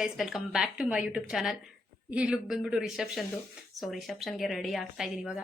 Guys, welcome back to my YouTube channel. ಈ look ಬಂದ್ಬಿಟ್ಟು ರಿಸೆಪ್ಷನ್ದು. ಸೊ ರಿಸೆಪ್ಷನ್ಗೆ ರೆಡಿ ಆಗ್ತಾ ಇದ್ದೀನಿ ಇವಾಗ.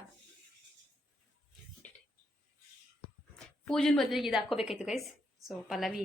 ಪೂಜನ್ ಮದುವೆಗೆ ಇದು ಹಾಕೋಬೇಕಾಯ್ತು ಗೈಸ್. ಸೊ ಪಲ್ಲವಿ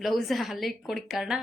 ಬ್ಲೌಸ್ ಅಲ್ಲೇ ಕೊಡಿದ ಕಾರಣ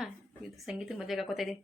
ಇದು ಸಂಗೀತ ಮದುವೆಗೆ ಹಾಕೋತಾ ಇದ್ದೀನಿ.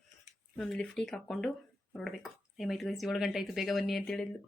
ಒಂದು ಲಿಫ್ಟಿಗೆ ಹಾಕ್ಕೊಂಡು ಹೊರಡಬೇಕು. ಟೈಮ್ ಆಯಿತು ಗೈಸ್, 7 ಗಂಟೆ ಆಯಿತು, ಬೇಗ ಬನ್ನಿ ಅಂತ ಹೇಳಿದ್ಲು.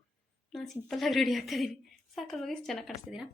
ನಾನು ಸಿಂಪಲ್ಲಾಗಿ ರೆಡಿ ಆಗ್ತಾಯಿದ್ದೀನಿ. ಸಾಕಲ್ವ ಗೈಸ್, ಚೆನ್ನಾಗಿ ಕಾಣಿಸ್ತಿದ್ದೀನ.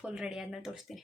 ಫುಲ್ ರೆಡಿ ಆದಮೇಲೆ ತೋರಿಸ್ತೀನಿ.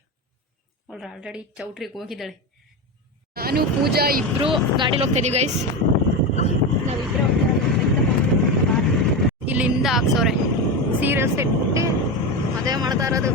ಅವಳು ಆಲ್ರೆಡಿ ಚೌಟ್ರಿಗೆ ಹೋಗಿದ್ದಾಳೆ. ನಾನು ಪೂಜಾ ಇಬ್ಬರು ಗಾಡೀಲಿ ಹೋಗ್ತಾ ಇದೀವಿ ಗೈಸ್. ಇಲ್ಲಿಂದ ಹಾಕ್ಸವ್ರೆ ಸೀರಿಯಲ್ ಸೆಟ್ ಮದುವೆ ಮಾಡ್ತಾ ಇರೋದು.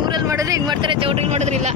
ಊರಲ್ಲಿ ಮಾಡಿದ್ರೆ ಹಿಂಗೆ ಮಾಡ್ತಾರೆ, ಚೌಟ್ರಿಗೆ ಮಾಡಿದ್ರಿಲ್ಲ.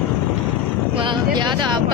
ಯಾವುದೋ ಹಬ್ಬ.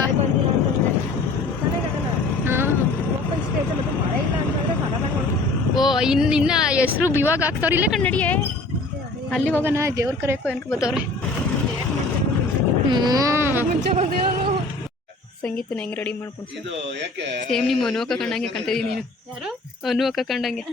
ಓ ಇನ್ನ ಹೆಸರು ಇವಾಗ ಹಾಕ್ತವ್ರೆ. ಇಲ್ಲೇ ಕಣ್ಣಡಿಯೇ ಅಲ್ಲಿ ಹೋಗೋಣ, ದೇವ್ರ ಕರೆಯಕ್ಕೋ ಏನಕ್ಕೆ ಬರ್ತವ್ರೆ. ಸಂಗೀತನ ಹೆಂಗ್ ರೆಡಿ ಮಾಡ್ಕೊಂಡು ಸೇಮ್ ನಿಮ್ಮ ಅನು ಅಕ್ಕ ಕಂಡಂಗೆ ಕಾಣ್ತಿದ್ದೀನಿ. ನೀನು ಅನು ಅಕ್ಕ ಕಂಡಂಗೆ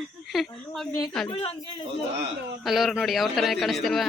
ಅಲ್ಲವ್ರು ನೋಡಿ, ಅವ್ರ ಥರ ಕಾಣಿಸ್ತಿಲ್ವಾ?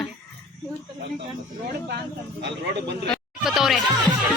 ಬತ್ತವ್ರೆ.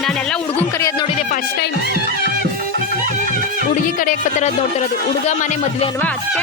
ನಾನೆಲ್ಲ ಹುಡುಗನ್ ಕರೆಯೋದು ನೋಡಿದೆ ಫಸ್ಟ್ ಟೈಮ್. ಹುಡುಗಿ ಕರೆಯಕ್ಕೆ ಬತ್ತಿರೋದು ನೋಡ್ತಿರೋದು. ಹುಡುಗ ಮನೆ ಮದ್ವೆ ಅಲ್ವಾ, ಅದಕ್ಕೆ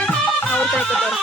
ಅವ್ರ ಕರೆ ಬತ್ತವ್ರೆ.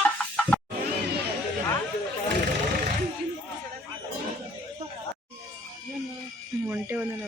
ಒಂಟೆ ಒಂದಲ್ಲ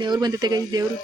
ದೇವ್ರು ಬಂದೈತೆ ಗೈ. ದೇವ್ರು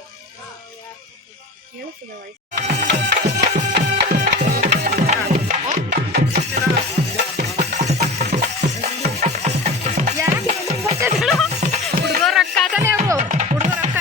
ಹುಡುಗರ ಅಕ್ಕ ತಾನೇ ಅವರು, ಹುಡುಗರ ಅಕ್ಕ.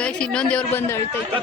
ಗೈಸ್ ಇನ್ನೊಂದು ದೇವ್ರು ಬಂದು ಅಳ್ತೈತೆ.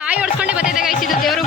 ಕಾಯಿ ಹೊಡ್ಸ್ಕೊಂಡೆ ಬರ್ತೈತೆ ಗೈಸ್ ಇದು ದೇವ್ರು.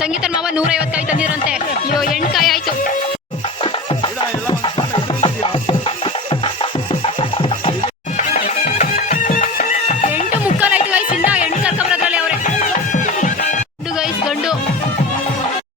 ಸಂಗೀತನ ಮಾವ 150 ಕಾಯಿ ತಂದಿರಂತೆ. ಅಯ್ಯೋ 8 ಕಾಯಿ ಆಯ್ತು. ಎಂಟು ಮುಕ್ಕಾಲು ಆಯ್ತು ಗೈಸ್. ಇನ್ನ 8 ಕರ್ಕೊಂಬರದ್ರಲ್ಲಿ ಅವ್ರೆ. ಗಂಡು ಗೈಸ್, ಗಂಡು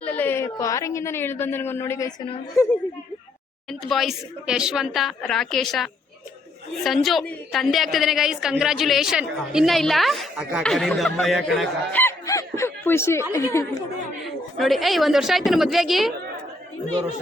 ಅಲ್ಲೇ ಪಾರಂಗಿಂದಾನೆ ಹೇಳಿ ಬಂದ ನನಗೊಂದು ನೋಡಿ guys. 10th boys Yashwanth, Rakesh, Sanju ತಂದೆ ಆಗ್ತಿದ್ದೇನೆ ಗೈಸ್. ಕಂಗ್ರಾಚುಲೇಷನ್. ಇನ್ನ ಇಲ್ಲ ಖುಷಿ ನೋಡಿ. 1 ವರ್ಷ ಆಯ್ತು ನಮ್ಮ ಮದ್ವೆ ಆಗಿ. 1 ವರ್ಷ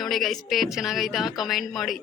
ನೋಡಿ ಗೈಸ್. ಪೇರ್ ಚೆನ್ನಾಗೈತಾ? ಕಮೆಂಟ್ ಮಾಡಿ.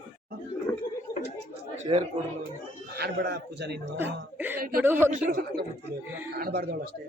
ಆಡ್ಬೇಡ ಪೂಜಾ, ನೀನು ಆಡಬಾರ್ದವಳು ಅಷ್ಟೇ.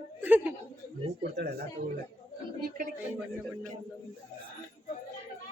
ಹೂ ಕೊಡ್ತಾಳೆ ಎಲ್ಲ ತಗೊಳ್ಳೆ.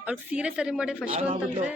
ಅವ್ಳಿಗೆ ಸೀರೆ ಸರಿ ಮಾಡಿ ಫಸ್ಟ್ ಅಂತಂದ್ರೆ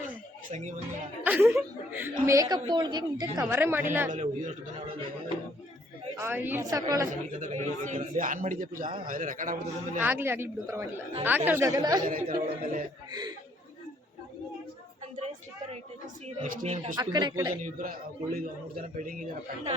ಮೇಕಪ್ ಅವಳಿಗೆ ನೀಟಾಗಿ ಕವರೇ ಮಾಡಿಲ್ಲ. ಆನ್ ಮಾಡಿದ್ದೆ ಪೂಜಾ, ರೆಕಾರ್ಡ್ ಆಗ್ಬಿಡ್ತದೆ. ಆಗ್ಲಿ ಬಿಡು, ಪರವಾಗಿಲ್ಲ. ಹಾಕಲ್ದಾಗಲ್ಲ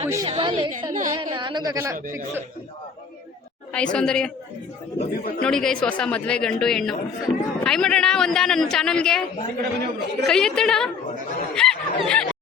ಪುಷ್ಪ ನಾನು ಗಗನ ಫಿಕ್ಸ್. ಹಾಯ್ ಸೌಂದರ್ಯ. ನೋಡಿ ಗೈಸ್, ಹೊಸ ಮದ್ವೆ ಗಂಡು ಹೆಣ್ಣು. ಹಾಯ್ ಮಾಡೋಣ ಒಂದ ನನ್ನ ಚಾನಲ್ಗೆ. ಕೈ ಎತ್ತೋಣ.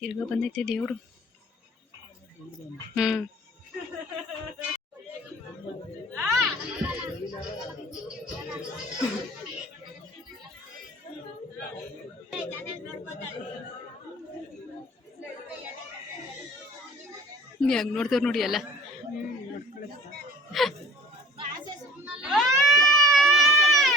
ತಿರ್ಗಾ ಬಂದೈತೆ ದೇವ್ರು. ಹೆಂಗ್ ನೋಡ್ತವ್ರು ನೋಡಿ ಎಲ್ಲ.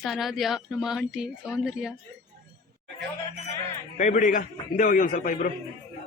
ಸನಾದ್ಯ, ನಮ್ಮ ಆಂಟಿ ಸೌಂದರ್ಯ. ಕೈ ಬಿಡಿ, ಈಗ ಹಿಂದೆ ಹೋಗಿ ಒಂದು ಸ್ವಲ್ಪ. ಇಬ್ರು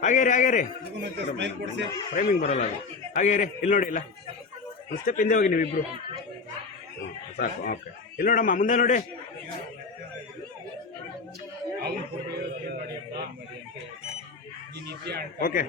ಹಾಗೇ ರೀ ಫ್ರೇಮಿಂಗ್ ಬರಲ್ಲ ಅದು. ಹಾಗೇ ರೀ, ಇಲ್ಲಿ ನೋಡಿ. ಇಲ್ಲ ಒಂದು ಸ್ಟೆಪ್ ಹಿಂದೆ ಹೋಗಿ ನೀವಿಬ್ರು. ಸಾಕು, ಓಕೆ. ಇಲ್ಲಿ ನೋಡಮ್ಮ, ಮುಂದೆ ನೋಡಿ. ಓಕೆ.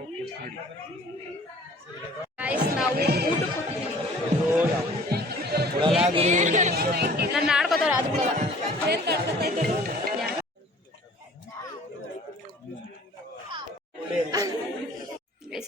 ನನ್ನ ಆಡ್ಕೋತಾರ ಅದು ಬಿಡಲ್ಲ.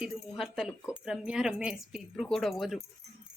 ಇದು ಮುಹೂರ್ತ ಲುಕ್ಕು. ರಮ್ಯ SP ಇಬ್ರು ಕೂಡ ಹೋದ್ರು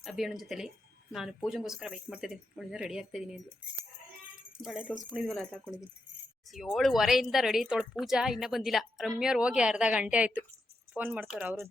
ಅಭಿಯಣ್ಣನ ಜೊತೆಲಿ. ನಾನು ಪೂಜೆಗೋಸ್ಕರ ವೆಯ್ಟ್ ಮಾಡ್ತಿದ್ದೀನಿ. ನೋಡಿದ್ರೆ ರೆಡಿ ಆಗ್ತಾಯಿದ್ದೀನಿ ಎಂದು ಬಳೆ ತೋರಿಸ್ಕೊಂಡಿದ್ವಲ್ಲ, ಅದು ಹಾಕೊಂಡಿದ್ದೀನಿ. 7:15 ರೆಡಿ ತೊಳು. ಪೂಜಾ ಇನ್ನೂ ಬಂದಿಲ್ಲ. ರಮ್ಯವ್ರು ಹೋಗಿ ಅರ್ಧ ಗಂಟೆ ಆಯಿತು. ಫೋನ್ ಮಾಡ್ತಾರೆ ಅವರು,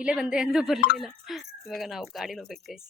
ಇಲ್ಲೇ ಬಂದೆ ಅಂದು ಬರಲಿಲ್ಲ. ಇವಾಗ ನಾವು ಗಾಡೀಲಿ ಹೋಗ್ಬೇಕು ಗೈಸ್.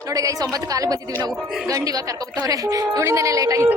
ನೋಡಿ ಗೈಸ್ 9 ಕಾಲಿಗೆ ಬಂದಿದ್ದೀವಿ ನಾವು. ಗಂಡು ಇವಾಗ ಕರ್ಕೊಬತ್ತವ್ರೆ, ಇವಳಿಂದನೇ ಲೇಟ್ ಆಗಿತ್ತು.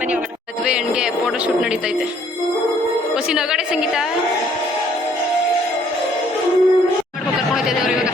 ಬನ್ನಿ ಹೋಗೋಣ. ಮದುವೆ ಹೆಣ್ಗೆ ಫೋಟೋ ಶೂಟ್ ನಡೀತೈತೆ. ಹೊಸಿ ನಗಡೆ ಸಂಗೀತ ಮಾಡ್ಕೊಂಡು ಕರ್ಕೊಂಡು ಹೋಗ್ತಾ ಇದ್ದೇವ್ರು ಇವಾಗ.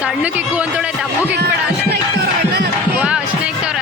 ಸಣ್ಣ ಕಿಕ್ಕು ಅಂತೋಡೆ ಡಬ್ಬು ಕಿಕ್ಬೇಡ ಅಂತ. ವಾ ಅಷ್ಟೇ ಇಕ್ತವ್ರ.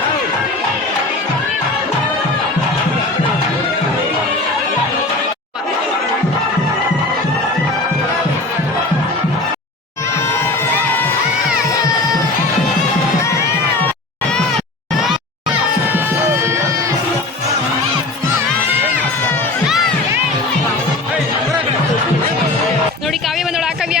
ನೋಡಿ ಕಾವ್ಯ ಬಂದವಳ. ಆ ಕಾವ್ಯ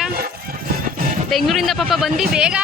ಬೆಂಗಳೂರಿಂದ ಪಾಪ ಬಂದು ಬೇಗ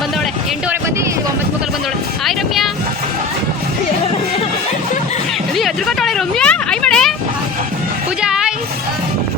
ಬಂದವಳೆ. 8:30 ಬಂದು 9:30 ಬಂದವಳೆ. ಹಾಯ್ ರಮ್ಯಾ. ನೀ ಎದ್ರುಕೊಟ್ಟವಳೆ ರಮ್ಯಾ. ಆಯ್ ಮಾಡೆ ಪೂಜಾ. ಆಯ್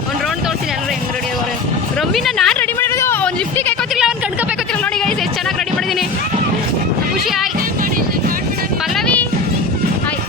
ಒಂದು ರೌಂಡ್ ತೋರಿಸ್ತೀನಿ ಎಲ್ಲರೂ ಹೆಂಗೆ ರೆಡಿ ಆಗೋರೆ. ರಮ್ಮಿನ ನಾನು ರೆಡಿ ಮಾಡಿರೋದು. ಒಂದು ಲಿಫ್ಟಿಗೆ ಹಾಕೋತಿಲ್ಲ, ಒಂದು ಕಣ್ಕಪ್ ಹಾಕೋತಿಲ್ಲ. ನೋಡಿ ಗೈಸ್ ಎಷ್ಟು ಚೆನ್ನಾಗಿ ರೆಡಿ ಮಾಡಿದ್ದೀನಿ. ಖುಷಿ. ಆಯ್ ಪಲ್ಲವಿ. ಆಯ್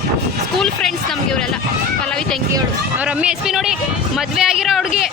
ಸ್ಕೂಲ್ ಫ್ರೆಂಡ್ಸ್ ನಮ್ಗೆ ಇವರೆಲ್ಲ. ಪಲ್ಲವಿ ತಂಗಿ ಅವಳು. ಅವ್ರ ರಮ್ಮಿ SP ನೋಡಿ ಮದುವೆ ಆಗಿರೋ ಹುಡುಗಿ.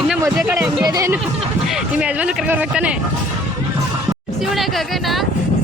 ಇನ್ನು ಮದುವೆ ಕಡೆ ಹಂಗೇನೇನು ನಿಮ್ಮ ಯಜಮಾನ ಕರ್ಕೊರ್ಬೇಕು ತಾನೆ. ಇವಳೆ ಗಗನ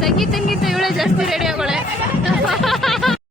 ಸಂಗೀತನ್ಗಿಂತ ಇವಳೆ ಜಾಸ್ತಿ ರೆಡಿ ಆಗೋಳೆ.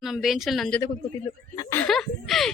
ನಮ್ಮ ಬೆಂಚಲ್ಲಿ ನನ್ನ ಜೊತೆ ಕೂತ್ಕೊತಿದ್ಲು.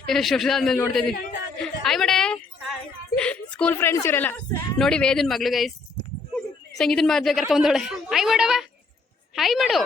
ಎಷ್ಟು ವರ್ಷ ಆದ್ಮೇಲೆ ನೋಡ್ತಾ ಇದ್ದೀವಿ. ಆಯ್ ಮಾಡೆ ಸ್ಕೂಲ್ ಫ್ರೆಂಡ್ಸ್ ಇವರೆಲ್ಲ. ನೋಡಿ ವೇದನ್ ಮಗಳು ಗೈಸ್. ಸಂಗೀತನ ಮದುವೆ ಕರ್ಕೊಂಡವಳೆ. ಆಯ್ ಮಾಡವ. ಹಾಯ್ ಮಾಡು.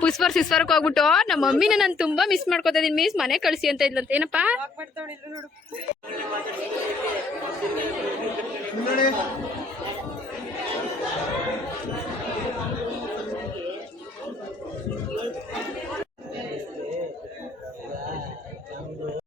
ಪುಷ್ಪರ್ ಸಿಸ್ವರ್ಕ್ ಹೋಗ್ಬಿಟ್ಟು ನಮ್ಮ ಮಮ್ಮಿನ ನಾನು ತುಂಬಾ ಮಿಸ್ ಮಾಡ್ಕೋತಾ ಇದೀನಿ. ಮಿಸ್ ಮನೆ ಕಳಿಸಿ ಅಂತ ಇದ್ಲಂತ. ಏನಪ್ಪಾ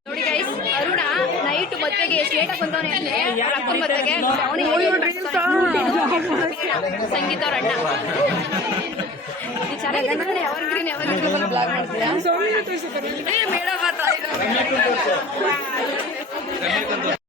ನೋಡಿ ಗೈಸ್, ಅರುಣ ನೈಟ್ ಮದ್ವೆಗೆ ಸ್ಲೇಟ್ ಬಂದವನೇ ಅಂದ್ರೆ ಅವ್ರ ಅಕ್ಕನ ಮದ್ವೆಗೆ ಸಂಗೀತ ಅವ್ರ ಅಣ್ಣ.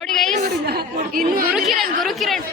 ನೋಡಿ ಗೈಸ್, ಇನ್ನು ಗುರುಕಿರಣ್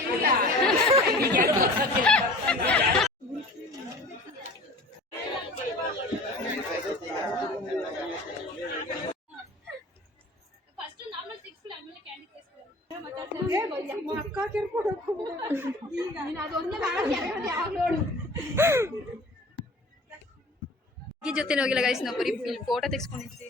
ಈ ಜೊತೆ ಹೋಗಿಲ್ಲ ಗೈಸ್. ನಾವು ಬರೀ ಇಲ್ಲಿ ಫೋಟೋ ತೆಗೆಸ್ಕೊಂಡಿದ್ವಿ.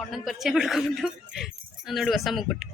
ಅಣ್ಣನ ಪರಿಚಯ ಮಾಡ್ಕೊಂಡ್ಬಿಟ್ಟು ನೋಡಿ ಹೊಸ ಮುಗ್ಬಿಟ್ಟು.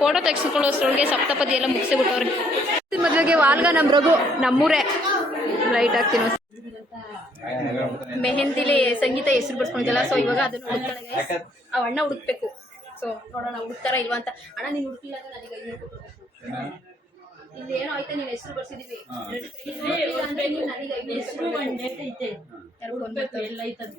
ಫೋಟೋ ತೆಗೆಸ್ಕೊಳ್ಳೋಷ್ಟ್ರೊಳಗೆ ಸಪ್ತಪದಿ ಎಲ್ಲ ಮುಗಿಸಿಬಿಟ್ಟವ್ರೆ. ಮದುವೆಗೆ ವಾಲ್ಗ ನಮ್ಮ ರಘು ನಮ್ಮೂರೇ ಲೈಟ್ ಹಾಕ್ತೀನಿ. ಮೆಹಂದಿಲಿ ಸಂಗೀತ ಹೆಸರು ಬರ್ಸ್ಕೊಂಡಿದ್ದಲ್ಲ. ಸೊ ಇವಾಗ ಅದನ್ನು ಹುಡುಕ್ತಾಳೆ ಗೈಸ್. ಅವ್ ಅಣ್ಣ ಹುಡುಕ್ಬೇಕು. ಸೊ ನೋಡೋಣ ಹುಡುಕ್ತಾರ ಇಲ್ವಾ ಅಂತ. ಅಣ್ಣ ನೀನು ಹುಡುಕಿಲ್ಲ ಅಂದ್ರೆ ನನಗೆ 500 ಕೊಡ್ಬೇಕು. ಇಲ್ಲಿ ಏನೋ ಆಯ್ತಾ ನೀವು ಹೆಸರು ಬರ್ಸಿದೀವಿ.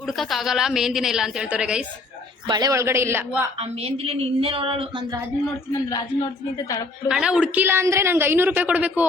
ಹುಡುಕಕ್ಕಾಗಲ್ಲ, ಮೆಹಂದಿನ ಇಲ್ಲ ಅಂತ ಹೇಳ್ತಾರೆ ಗೈಸ್. ಬಳೆ ಒಳಗಡೆ ಇಲ್ಲ. ಆ ಮೆಹಂದಿಲಿ ನಿನ್ನೆ ನೋಡೋಳು. ನಾನು ರಾಜನ್ ನೋಡ್ತೀನಿ ಅಂತ ತಡಪ್ಬಿಡು. ಹಣ ಹುಡುಕಿಲ್ಲ ಅಂದ್ರೆ ನಂಗೆ 500 ರೂಪಾಯಿ ಕೊಡ್ಬೇಕು.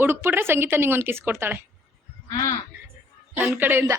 ಹುಡುಕ್ಬಿಟ್ರೆ ಸಂಗೀತ ನಿಂಗೆ ಒಂದು ಕಿಸ್ ಕೊಡ್ತಾಳೆ ನನ್ನ ಕಡೆಯಿಂದ.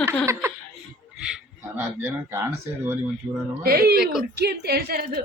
ಹುಡುಕಿ ಅಂತ ಹೇಳ್ತಾ ಇರೋದು.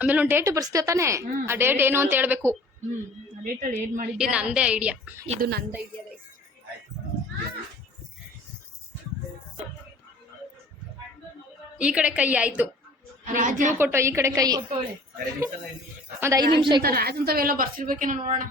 ಆಮೇಲೆ ಒಂದು ಡೇಟ್ ಬರ್ಸ್ತೇವೆ ತಾನೆ, ಆ ಡೇಟ್ ಏನು ಅಂತ ಹೇಳ್ಬೇಕು. ಡೇಟಲ್ಲಿ ಏನ್ ಮಾಡಿ. ಇದು ನಂದೇ ಐಡಿಯಾ ಗೈಸ್. ಈ ಕಡೆ ಕೈ ಆಯ್ತು, ಕೊಟ್ಟು ಈ ಕಡೆ ಕೈ. ಒಂದ್ 5 ನಿಮಿಷ ರಾಜಂತವೆಲ್ಲ ಬರ್ಸಿರ್ಬೇಕೇನೋ ನೋಡೋಣ.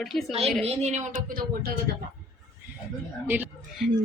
ಒಟ್ಲಿ ಮೇನೇನೆ ಹೊಂಟೋಗೋದಲ್ಲ.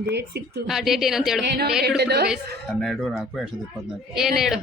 ಡೇಟ್ ಸಿಕ್ತು. ಆ ಡೇಟ್ ಏನಂತ ಹೇಳು. ಡೇಟ್ ಹುಡುಕು ಗೈಸ್. 12/4/2024. ಏನ್ ಹೇಳು.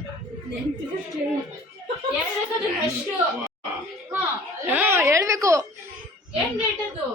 ಹೇಳ್ಬೇಕು. 24.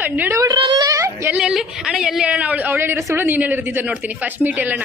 ಕನ್ನಡ ಬಿಡ್ರಲ್ಲೇ. ಎಲ್ಲಿ ಅಣ್ಣ ಎಲ್ಲಿ ಹೇಳೋಣ. ಅವಳು ಹೇಳಿರೋ ಸುಳ್ಳು ನೀನು ಹೇಳಿರೋದಿದ್ದ ನೋಡ್ತೀನಿ. First meet ಎಲ್ಲಣ್ಣ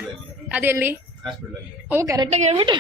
ಅದೆಲ್ಲಿ. ಓ ಕರೆಕ್ಟಾಗಿ ಹೇಳ್ಬಿಟ್ಟು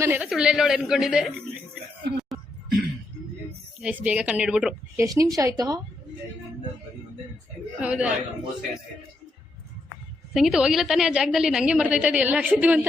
ನಾನೆಲ್ಲ ಸುಳ್ಳು ಹೇಳೋಳು ಅನ್ಕೊಂಡಿದ್ದೆ ಗೈಸ್. ಬೇಗ ಕಂಡಿಡ್ಬಿಟ್ರು. ಎಷ್ಟು ನಿಮಿಷ ಆಯ್ತು? ಹೌದಾ ಸಂಗೀತ ಹೋಗಿಲ್ಲ ತಾನೇ ಆ ಜಾಗದಲ್ಲಿ, ನಂಗೆ ಮರ್ತೈತಾ ಇದೆ ಎಲ್ಲ ಹಾಕ್ಸಿದ್ದು ಅಂತ.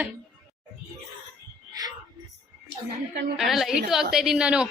ಅಣ್ಣ ಲೈಟು ಹಾಕ್ತಾ ಇದ್ದೀನಿ ನಾನು.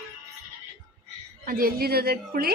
ಅದು ಎಲ್ಲಿರೋದೆ ಕುಳಿ?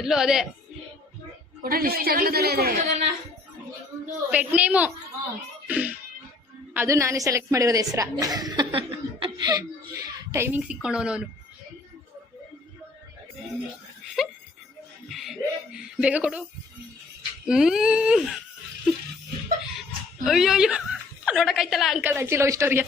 ಎಲ್ಲೋ ಅದೇ ಪೆಟ್ ನೇಮು, ಅದು ನಾನೇ ಸೆಲೆಕ್ಟ್ ಮಾಡಿರೋದು ಹೆಸ್ರ. ಟೈಮಿಂಗ್ ಸಿಕ್ಕೊಂಡವನು ಅವನು. ಬೇಗ ಕೊಡು. ಅಯ್ಯೋ ಅಯ್ಯೋ ನೋಡಕ್ಕಾಯ್ತಲ್ಲ ಅಂಕಲ್ ಅಜ್ಜಿ ಲವ್ ಸ್ಟೋರಿಯ.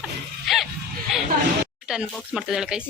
ಅನ್ಬಾಕ್ಸ್ ಮಾಡ್ತಿದ್ದಾಳೆ ಕೈಸ್.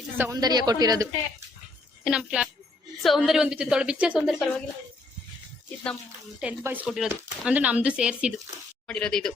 ಇದು ಸೌಂದರ್ಯ ಕೊಟ್ಟಿರೋದು ನಮ್ಮ ಕ್ಲಾಸ್. ಸೌಂದರ್ಯ ಒಂದು ಬಿಚ್ಚ ತೊಳೆ ಬಿಚ್ಚ ಸೌಂದರ್ಯ ಪರವಾಗಿಲ್ಲ. ಇದು ನಮ್ಮ 10th ಬಾಯ್ಸ್ ಕೊಟ್ಟಿರೋದು, ಅಂದ್ರೆ ನಮ್ದು ಸೇರಿಸಿದು ಮಾಡಿರೋದು ಇದು.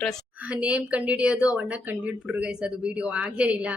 ಡ್ರೆಸ್ ನೇಮ್ ಕಂಡುಹಿಡಿಯೋದು ಅವಣ್ಣ ಕಂಡುಹಿಡ್ಬಿಟ್ರು ಗೈಸ್, ಅದು ವಿಡಿಯೋ ಆಗೇ ಇಲ್ಲ.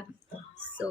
ಸೊ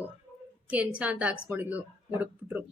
ಕೆಂಚ ಅಂತ ಹಾಕ್ಸ್ಕೊಂಡಿದ್ಲು, ಹುಡುಕ್ಬಿಟ್ರು.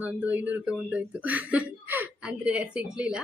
ನಂದು 500 ರೂಪಾಯಿ ಹೊಂಟೋಯ್ತು. ಅಂದರೆ ಸಿಗ್ಲಿಲ್ಲ.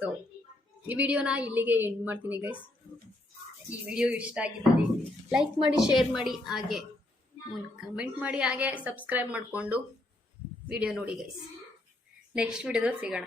ಸೊ ಈ ವಿಡಿಯೋನ ಇಲ್ಲಿಗೆ ಎಂಡ್ ಮಾಡ್ತೀನಿ ಗೈಸ್. ಈ ವಿಡಿಯೋ ಇಷ್ಟ ಆಗಿದ್ದಲ್ಲಿ ಲೈಕ್ ಮಾಡಿ, ಶೇರ್ ಮಾಡಿ, ಹಾಗೆ ಒಂದು ಕಮೆಂಟ್ ಮಾಡಿ, ಹಾಗೆ ಸಬ್ಸ್ಕ್ರೈಬ್ ಮಾಡಿಕೊಂಡು ವಿಡಿಯೋ ನೋಡಿ ಗೈಸ್. ನೆಕ್ಸ್ಟ್ ವಿಡಿಯೋದಲ್ಲಿ ಸಿಗೋಣ.